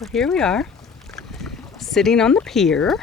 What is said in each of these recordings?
So here we are, sitting on the pier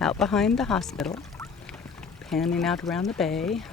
out behind the hospital, panning out around the bay.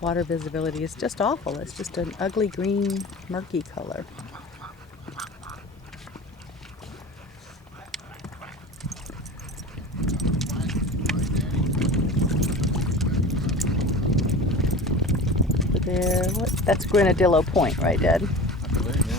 Water visibility is just awful. It's just an ugly green, murky color. There, that's Grenadillo Point, right, Dad? I believe, yeah.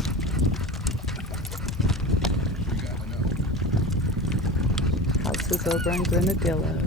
Houses over on Grenadillo.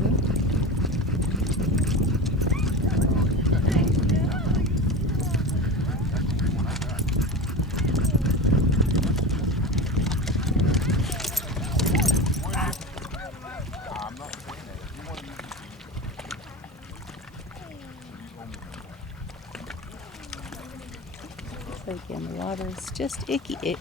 So again, the water is just icky ick.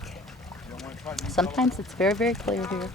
Sometimes it's very, very clear here.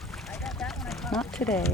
Not today.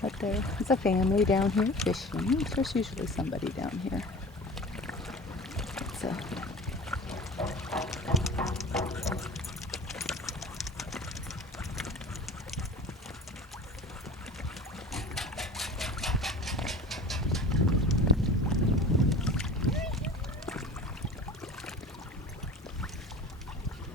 But there's a family down here fishing. There's usually somebody down here. So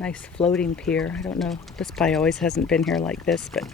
nice floating pier. I don't know, this probably always hasn't been here like this, but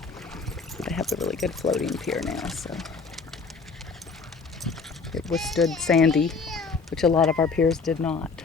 they have a really good floating pier now, so. It withstood Sandy, which a lot of our piers did not.